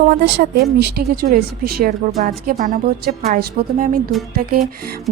তোমাদের সাথে মিষ্টি কিছু রেসিপি শেয়ার করব। আজকে বানাবো হচ্ছে পায়েস। প্রথমে আমি দুধটাকে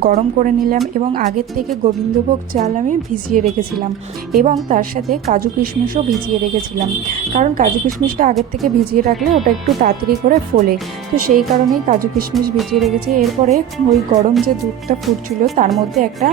গরম করে নিলাম এবং আগের থেকে গোবিন্দভোগ চাল আমি ভিজিয়ে রেখেছিলাম এবং তার সাথে কাজু কিশমিশও ভিজিয়ে রেখেছিলাম, কারণ কাজু কিশমিশটা আগের থেকে ভিজিয়ে রাখলে ওটা একটু তাড়াতাড়ি করে ফোলে, তো সেই কারণেই কাজু কিশমিশ ভিজিয়ে রেখেছি। এরপরে ওই গরম যে দুধটা ফুটছিল তার মধ্যে একটা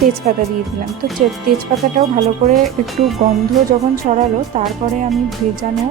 তেজপাতা দিয়ে দিলাম। তো তেজপাতাটাও ভালো করে একটু গন্ধ যখন ছড়ালো তারপরে আমি ভেজানো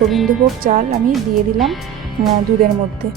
গোবিন্দভোগ চাল আমি দিয়ে দিলাম দুধের মধ্যে।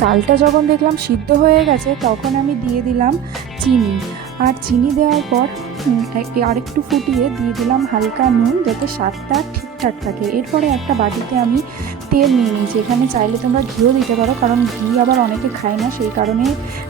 চালটা যখন দেখলাম সিদ্ধ হয়ে গেছে তখন আমি দিয়ে দিলাম চিনি, আর চিনি দেওয়ার পর আরেকটু ফুটিয়ে দিয়ে দিলাম হালকা নুন, যাতে স্বাদটা ঠিকঠাক থাকে। এরপরে একটা বাটিতে আমি তেল নিয়ে নিয়েছি, এখানে চাইলে তোমরা ঘিও দিতে পারো, কারণ ঘি আবার অনেকে খায় না, সেই কারণে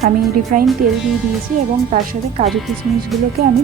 আমি রিফাইন তেল দিয়ে দিয়েছি এবং তার সাথে কাজু কিশমিশগুলোকে আমি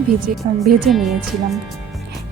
ভেজে নিয়েছিলাম।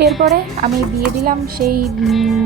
এরপরে আমি দিয়ে দিলাম সেই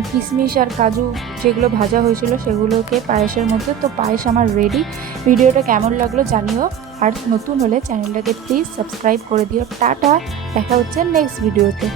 কিশমিশ আর কাজু যেগুলো ভাজা হয়েছিল সেগুলোকে পায়েসের মধ্যে। তো পায়েস আমার রেডি। ভিডিওটা কেমন লাগলো জানিও, আর নতুন হলে চ্যানেলটাকে প্লিজ সাবস্ক্রাইব করে দিও। টাটা, দেখা হচ্ছে নেক্সট ভিডিওতে।